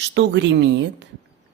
Что гремит,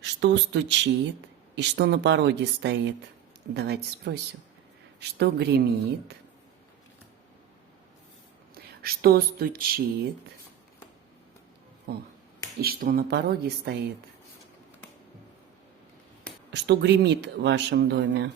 что стучит и что на пороге стоит? Давайте спросим. Что гремит, что стучит, и что на пороге стоит? Что гремит в вашем доме?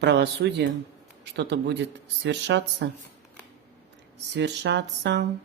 Правосудие? Что-то будет свершаться? Свершаться,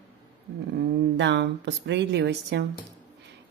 да, по справедливости.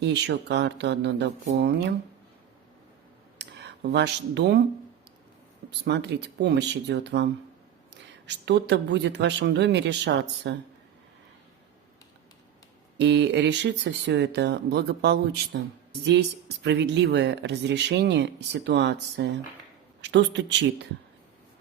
И еще карту одну дополним. Ваш дом, смотрите, помощь идет вам. Что-то будет в вашем доме решаться. И решится все это благополучно. Здесь справедливое разрешение ситуации. Что стучит?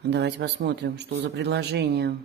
Давайте посмотрим, что за предложение.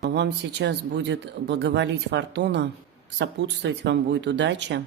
Вам сейчас будет благоволить фортуна, сопутствовать вам будет удача.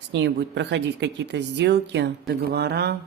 С ней будут проходить какие-то сделки, договора.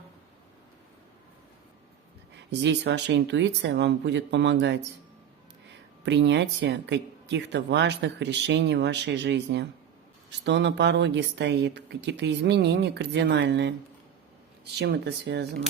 Здесь ваша интуиция вам будет помогать в принятии каких-то важных решений в вашей жизни. Что на пороге стоит? Какие-то изменения кардинальные. С чем это связано?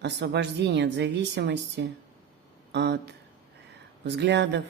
Освобождение от зависимости, от взглядов,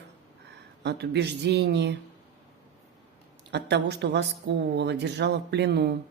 от убеждений, от того, что вас сковывало, держало в плену.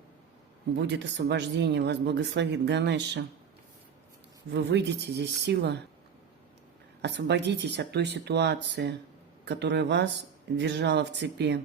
Будет освобождение, вас благословит Ганеша. Вы выйдете, здесь сила. Освободитесь от той ситуации, которая вас держала в цепи.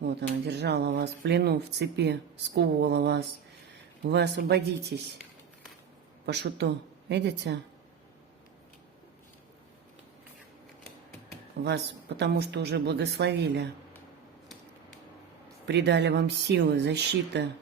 Вот она держала вас в плену, в цепи, сковывала вас. Вы освободитесь. Пашуто, видите? Вас, потому что уже благословили. Придали вам силы, защиты.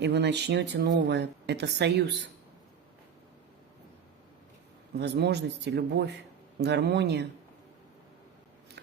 И вы начнете новое. Это союз. Возможности, любовь, гармония.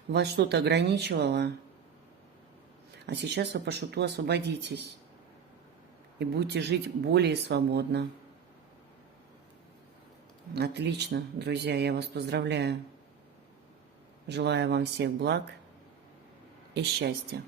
Вас что-то ограничивало. А сейчас вы по шуту освободитесь. И будете жить более свободно. Отлично, друзья, я вас поздравляю. Желаю вам всех благ и счастья.